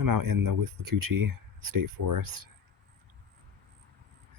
I'm out in the Wildfire State Forest,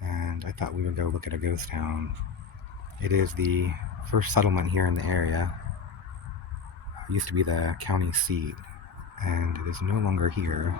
and I thought we would go look at a ghost town. It is the first settlement here in the area. It used to be the county seat, and it is no longer here.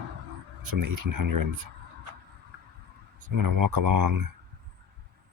It's from the 1800s. So I'm going to walk along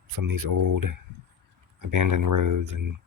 some of these old abandoned roads and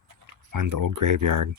find the old graveyard.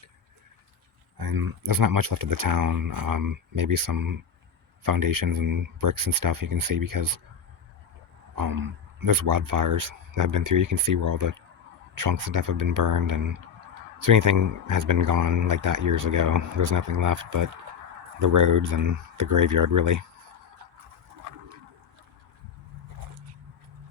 And there's not much left of the town. Maybe some foundations and bricks and stuff you can see because there's wildfires that have been through. You can see where all the trunks and stuff have been burned, and so anything has been gone like that years ago. There's nothing left but the roads and the graveyard, really.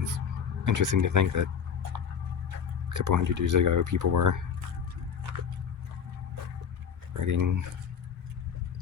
It's interesting to think that a couple hundred years ago people were riding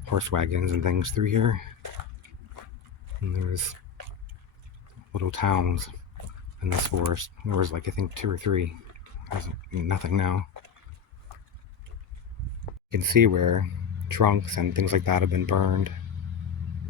horse wagons and things through here, and there was little towns in this forest. There was like I think 2 or 3. There's nothing now. You can see where trunks and things like that have been burned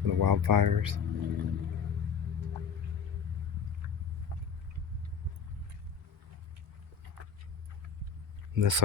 from the wildfires. This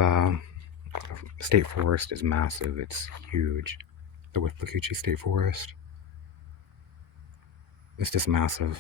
state forest is massive. It's huge. The Wildfire State Forest. It's just massive.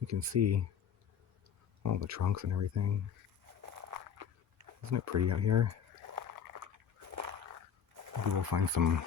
You can see all the trunks and everything. Isn't it pretty out here? Maybe we'll find some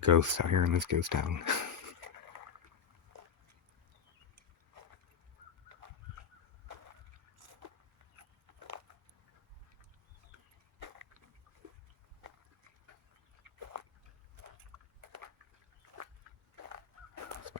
ghosts out here in this ghost town.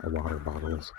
My water bottles.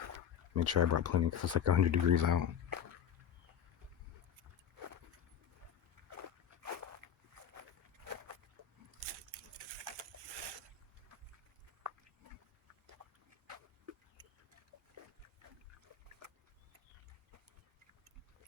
Made sure I brought plenty because it's like 100 degrees out.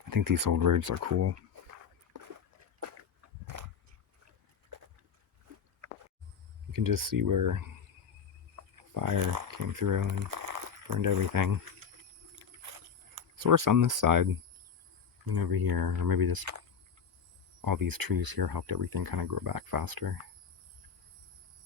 I think these old roads are cool. You can just see where fire came through and burned everything. So we're on this side and over here, or maybe just all these trees here helped everything kind of grow back faster.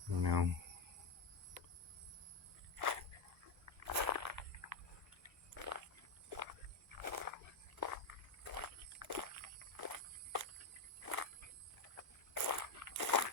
I don't know.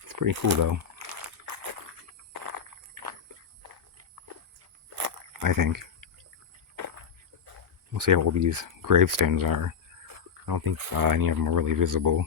It's pretty cool though. I think. We'll see how old these gravestones are. I don't think any of them are really visible.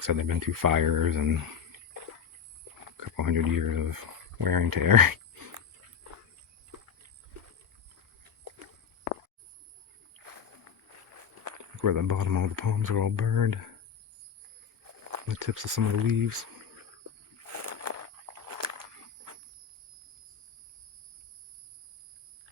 So they've been through fires and a couple hundred years of wear and tear. Look where the bottom of all the palms are all burned. The tips of some of the leaves.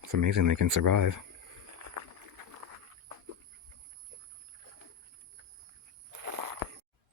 It's amazing they can survive.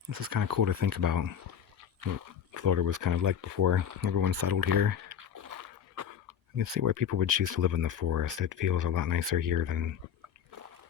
This is kind of cool to think about what Florida was kind of like before everyone settled here. You can see why people would choose to live in the forest. It feels a lot nicer here than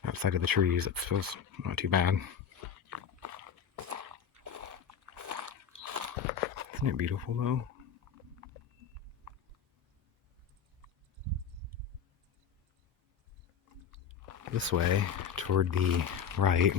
outside of the trees. It feels not too bad. Isn't it beautiful though? This way, toward the right,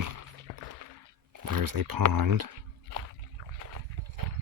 there's a pond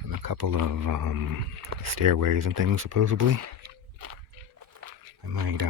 and a couple of stairways and things, supposedly. I might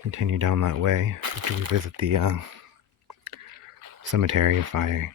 continue down that way after we visit the cemetery if I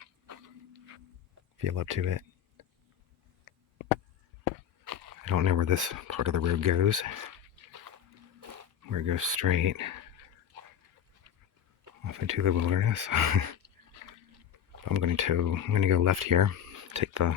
feel up to it. I don't know where this part of the road goes, where it goes straight off into the wilderness. I'm going to go left here, take the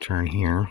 turn here.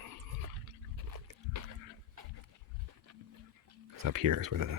Because up here is where the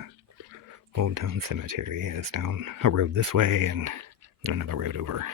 Old Town Cemetery is, down a road this way and another road over.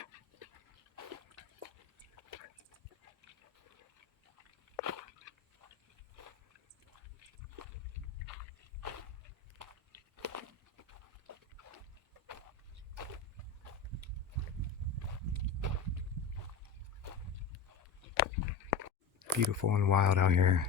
Beautiful and wild out here.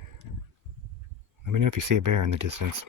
Let me know if you see a bear in the distance.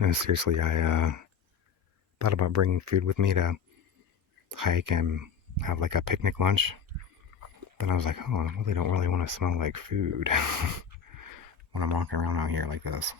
No, seriously, I thought about bringing food with me to hike and have like a picnic lunch. Then I was like, oh, I really don't want to smell like food when I'm walking around out here like this.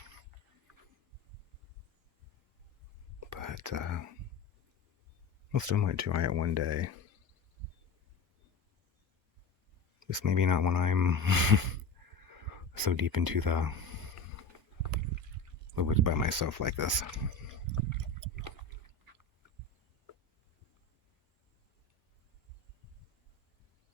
But I'll still might try it one day. Just maybe not when I'm so deep into the woods by myself like this.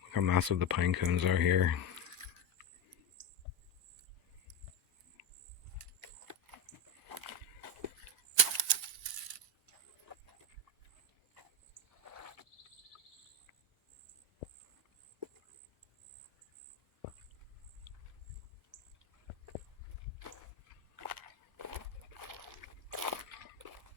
Look how massive the pine cones are here.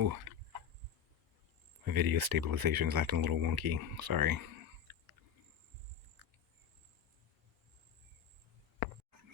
Oh, my video stabilization is acting a little wonky. Sorry.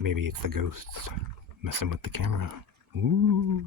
Maybe it's the ghosts messing with the camera. Ooh.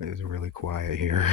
It is really quiet here.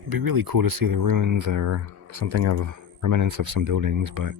It'd be really cool to see the ruins or something of remnants of some buildings, but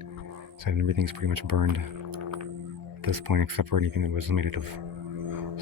everything's pretty much burned at this point, except for anything that was made out of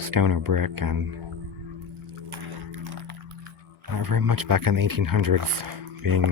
stone or brick, and not very much back in the 1800s, being,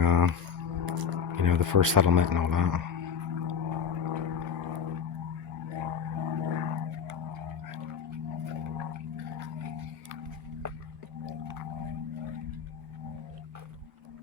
the first settlement and all that.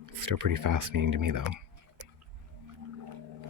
It's still pretty fascinating to me, though.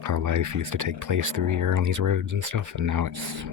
How life used to take place through here on these roads and stuff, and now it's,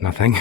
nothing.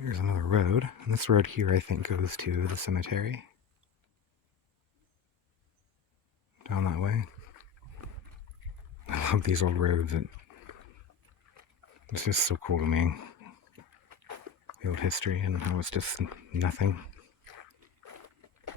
Here's another road, and this road here I think goes to the cemetery. Down that way. I love these old roads. It's just so cool to me. The old history and how it's just nothing. It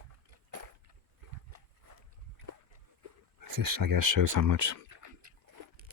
just, I guess, shows how much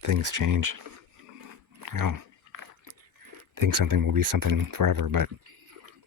things change. Think something will be something forever, but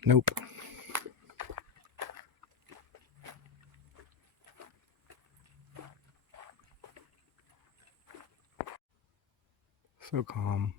nope. So calm.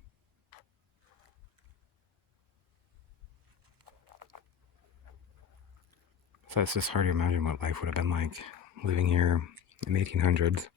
So it's just hard to imagine what life would have been like living here in the 1800s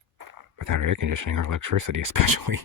without air conditioning or electricity, especially.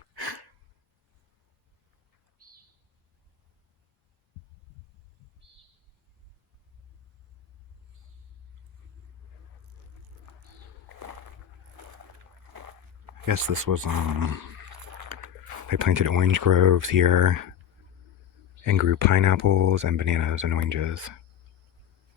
I guess this was, they planted orange groves here and grew pineapples and bananas and oranges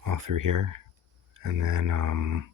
all through here. And then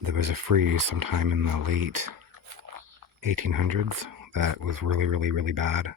there was a freeze sometime in the late 1800s that was really, really, really bad.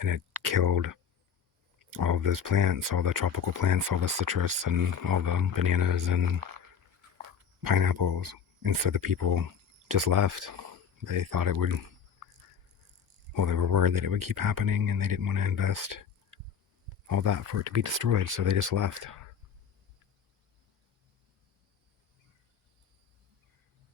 And it killed all of those plants, all the tropical plants, all the citrus and all the bananas and pineapples. And so the people just left. They thought it would, well, they were worried that it would keep happening and they didn't want to invest all that for it to be destroyed, so they just left.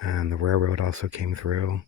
And the railroad also came through,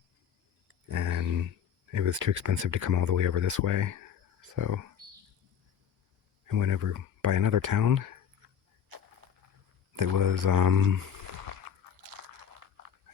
and it was too expensive to come all the way over this way, so I went over by another town that was, I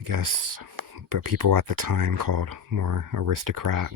guess, the people at the time called more aristocrat,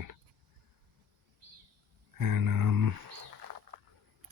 and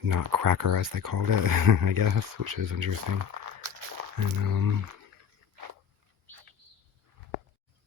not cracker as they called it, I guess, which is interesting. And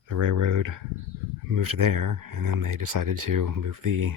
the railroad moved there, and then they decided to move the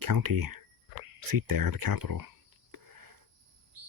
county seat there, the capital.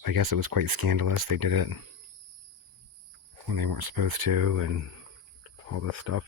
I guess it was quite scandalous. They did it when they weren't supposed to, and all this stuff.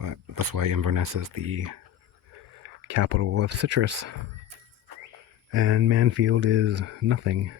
But that's why Inverness is the capital of citrus, and Mannfield is nothing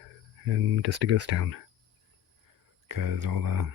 and just a ghost town, because all the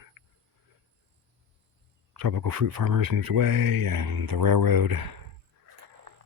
tropical fruit farmers moved away, and the railroad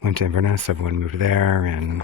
went to Inverness. Everyone moved there and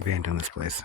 abandoned this place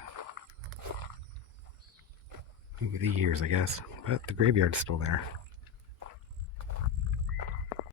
over the years, I guess. But the graveyard's still there.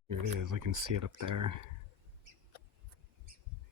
Here it is. I can see it up there.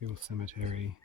Hill Cemetery.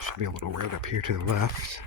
Should be a little road up here to the left.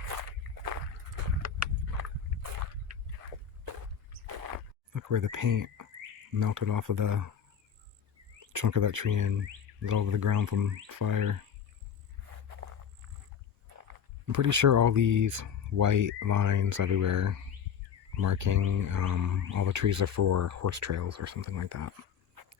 Look where the paint melted off of the trunk of that tree and was all over the ground from fire. I'm pretty sure all these white lines everywhere marking all the trees are for horse trails or something like that,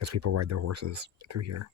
as people ride their horses through here.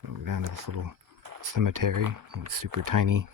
So we're down to this little cemetery. It's super tiny.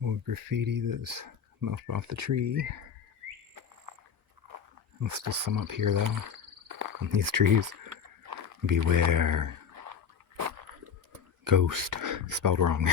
More graffiti that's melted off the tree. There's still some up here though, on these trees. Beware. Ghost. Spelled wrong.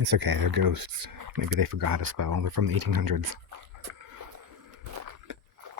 It's okay, they're ghosts. Maybe they forgot to spell. They're from the 1800s.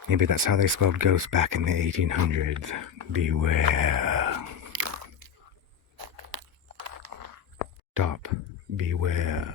Maybe that's how they spelled ghost back in the 1800s. Beware. Stop. Beware.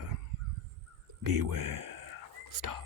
Beware. Stop.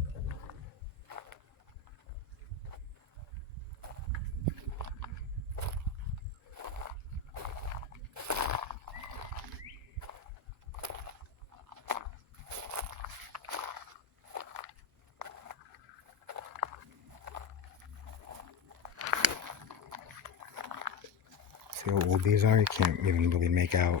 See how old these are? You can't even really make out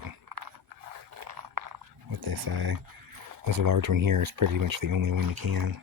what they say. This large one here is pretty much the only one you can.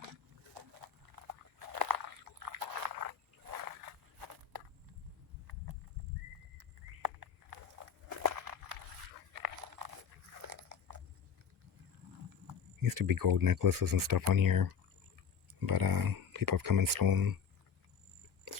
Used to be gold necklaces and stuff on here, but people have come and stolen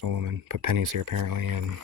them and put pennies here apparently, and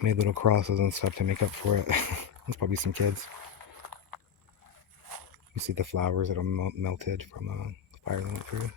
made little crosses and stuff to make up for it. There's probably some kids. You see the flowers that are melted from the fire that went through.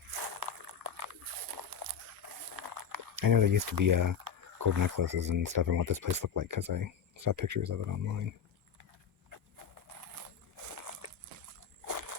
I know there used to be gold necklaces and stuff and what this place looked like because I saw pictures of it online.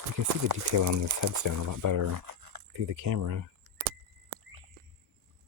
You can see the detail on this headstone a lot better through the camera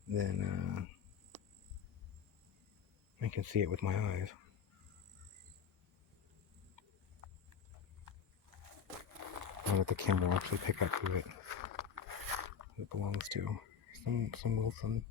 than I can see it with my eyes. I let the camera actually pick up who it belongs to. Some Wilson.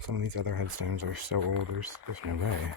Some of these other headstones are so old, there's no way.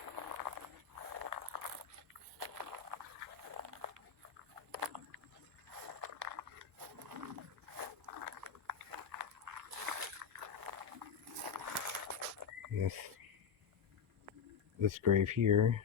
This grave here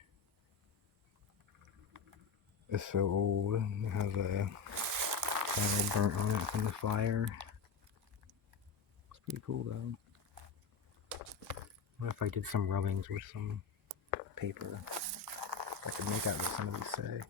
is so old. It has a fire burnt on it from the fire. It's pretty cool though. What if I did some rubbings with some paper? I could make out what some of these say.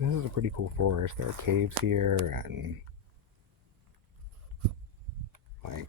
This is a pretty cool forest. There are caves here and like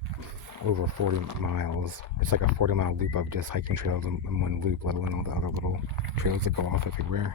over 40 miles. It's like a 40-mile loop of just hiking trails in one loop, let alone all the other little trails that go off everywhere.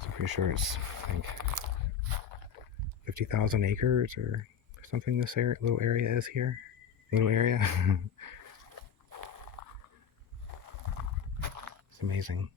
So I'm pretty sure it's, I think, 50,000 acres or something this little area is here. Little area. It's amazing.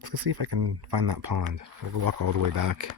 Let's go see if I can find that pond. We'll walk all the way back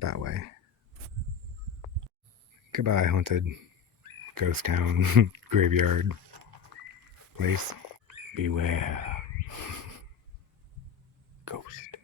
that way. Goodbye, haunted ghost town graveyard place. Beware. Ghost.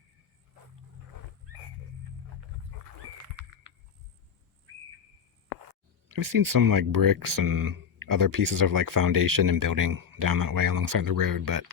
I've seen some like bricks and other pieces of like foundation and building down that way alongside the road, but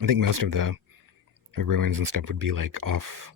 I think most of the ruins and stuff would be like off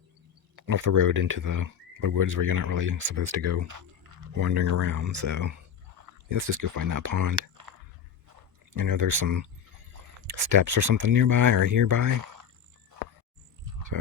the road into the woods where you're not really supposed to go wandering around. So yeah, let's just go find that pond. I know there's some steps or something nearby or hereby. So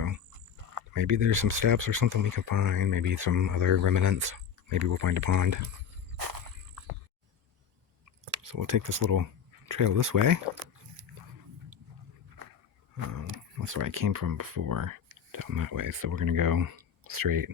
maybe there's some steps or something we can find. Maybe some other remnants. Maybe we'll find a pond. So we'll take this little trail this way. That's where I came from before, down that way. So we're going to go straight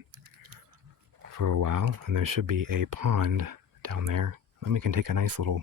for a while, and there should be a pond down there. Then we can take a nice little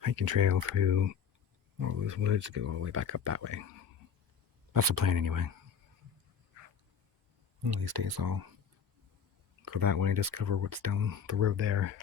hiking trail through all those woods, go all the way back up that way. That's the plan anyway. One of these days I'll go that way and discover what's down the road there.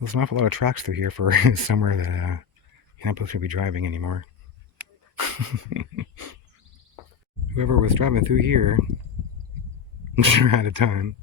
There's an awful lot of tracks through here for somewhere that you're not supposed to be driving anymore. Whoever was driving through here, I'm sure had a time.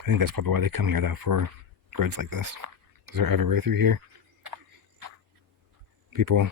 I think that's probably why they come here though, for roads like this. Because they're everywhere through here. People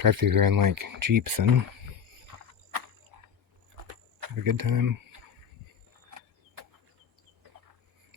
drive through here in like Jeeps and have a good time.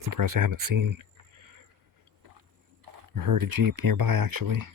Surprised I haven't seen or heard a Jeep nearby actually.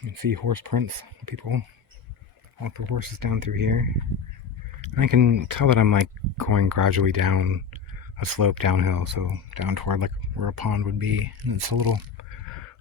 You can see horse prints. People walk their horses down through here. And I can tell that I'm like going gradually down a slope downhill, so down toward like where a pond would be. And it's a little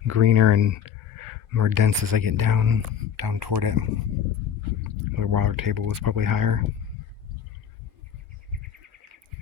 greener and more dense as I get down toward it. The water table was probably higher.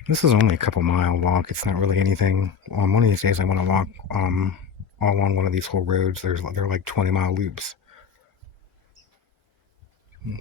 This is only a couple mile walk. It's not really anything. One of these days I want to walk all along one of these whole roads. They're like 20-mile loops.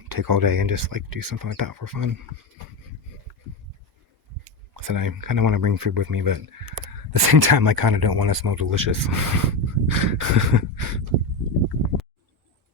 Take all day and just like do something like that for fun. So I kind of want to bring food with me, but at the same time I kind of don't want to smell delicious.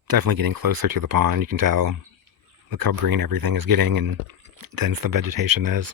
Definitely getting closer to the pond. You can tell. Look how green everything is getting and dense the vegetation is.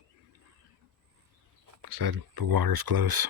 Said the water's close.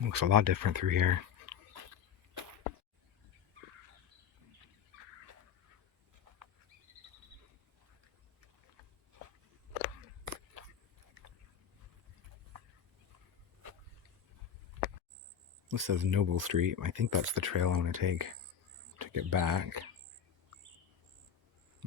Looks a lot different through here. This says Noble Street. I think that's the trail I want to take to get back.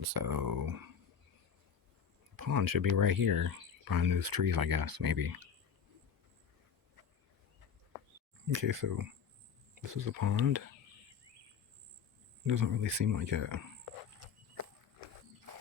So, the pond should be right here, behind those trees, I guess, maybe. Okay, so this is a pond. It doesn't really seem like it.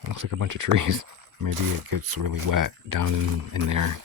Looks like a bunch of trees. Maybe it gets really wet down in there.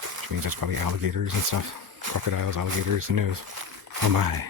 Which means there's probably alligators and stuff. Crocodiles, alligators, who knows? Oh my.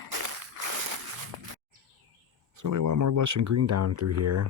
It's really a lot more lush and green down through here.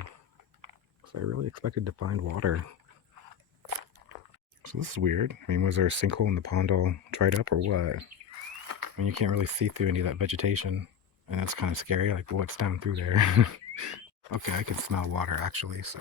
So I really expected to find water. So this is weird. I mean, was there a sinkhole and the pond all dried up or what? I mean, you can't really see through any of that vegetation. And that's kind of scary, like what's down through there. Okay, I can smell water actually, so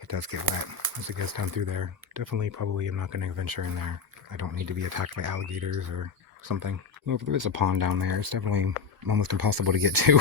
it does get wet as it gets down through there. Definitely, probably I'm not going to venture in there. I don't need to be attacked by alligators or something. Well, if there is a pond down there, it's definitely almost impossible to get to.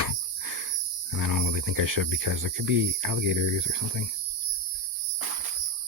And I don't really think I should because there could be alligators or something.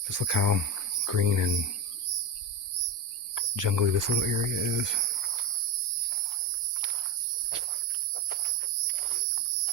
Just look how green and jungly this little area is.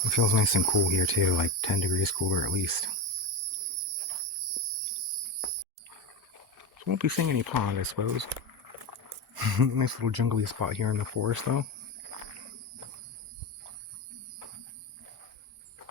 It feels nice and cool here too, like 10 degrees cooler at least. So won't be seeing any pond, I suppose. Nice little jungly spot here in the forest though.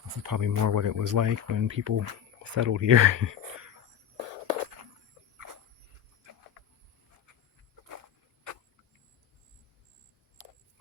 This is probably more what it was like when people settled here.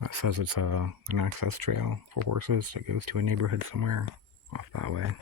That says it's an access trail for horses that goes to a neighborhood somewhere off that way.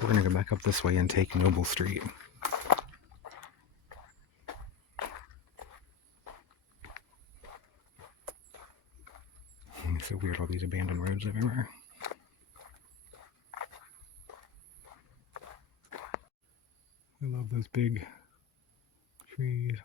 We're going to go back up this way and take Noble Street. It's so weird, all these abandoned roads everywhere. I love those big trees.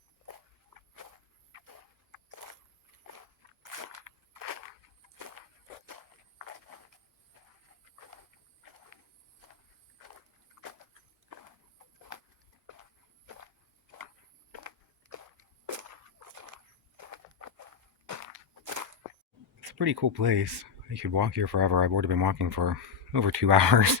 It's a pretty cool place. You could walk here forever. I've already been walking for over 2 hours.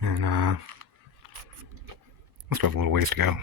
And I still have a little ways to go.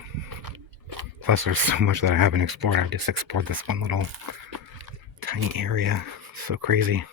Plus there's so much that I haven't explored. I've just explored this one little tiny area. So crazy.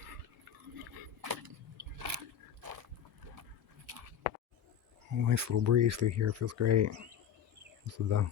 Nice little breeze through here. Feels great. This is the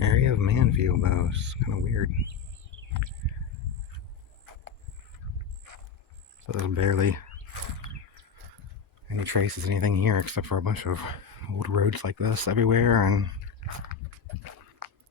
area of Mannfield though. It's kind of weird. So there's barely any traces, anything here except for a bunch of old roads like this everywhere and a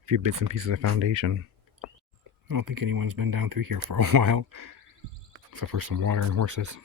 few bits and pieces of foundation. I don't think anyone's been down through here for a while, except for some water and horses.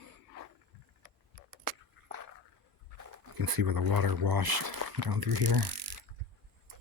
You can see where the water washed down through here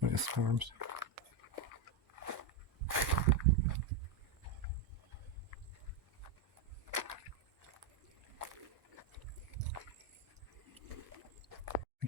when it storms.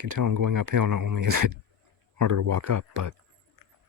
can tell I'm going uphill. Not only is it harder to walk up, but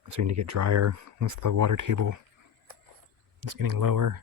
it's starting to get drier once the water table is getting lower.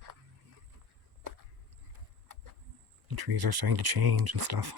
The trees are starting to change and stuff.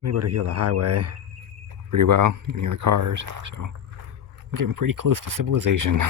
I'm able to hear the highway pretty well. You can hear the cars, so I'm getting pretty close to civilization.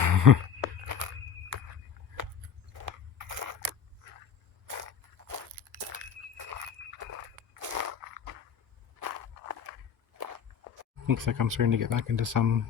Looks like I'm starting to get back into some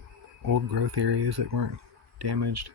old growth areas that weren't damaged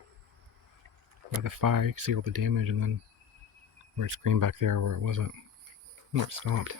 by the fire. You can see all the damage, and then where it's green back there where it wasn't, where it stopped.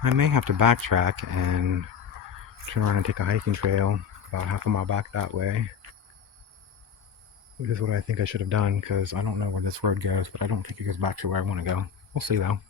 I may have to backtrack and turn around and take a hiking trail about half a mile back that way, which is what I think I should have done, because I don't know where this road goes, but I don't think it goes back to where I want to go. We'll see though.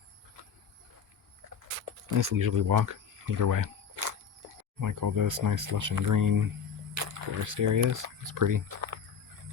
Nice leisurely walk either way. I like all this nice lush and green forest areas. It's pretty.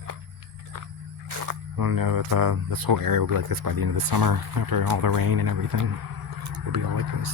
I don't know if this whole area will be like this by the end of the summer, after all the rain and everything. It'll be all like this.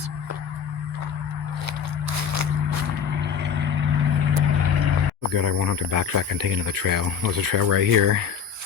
Good, I won't have to backtrack and take another trail. There's a trail right here.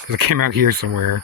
I came out here somewhere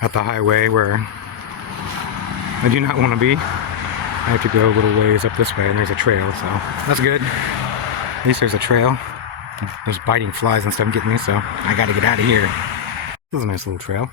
at the highway where I do not want to be. I have to go a little ways up this way, and there's a trail, so that's good. At least there's a trail. There's biting flies and stuff getting me, so I gotta get out of here. This is a nice little trail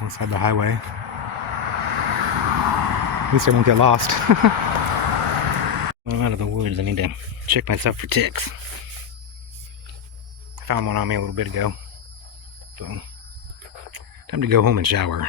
outside the highway. At least I won't get lost. When I'm out of the woods, I need to check myself for ticks. Found one on me a little bit ago. So, time to go home and shower.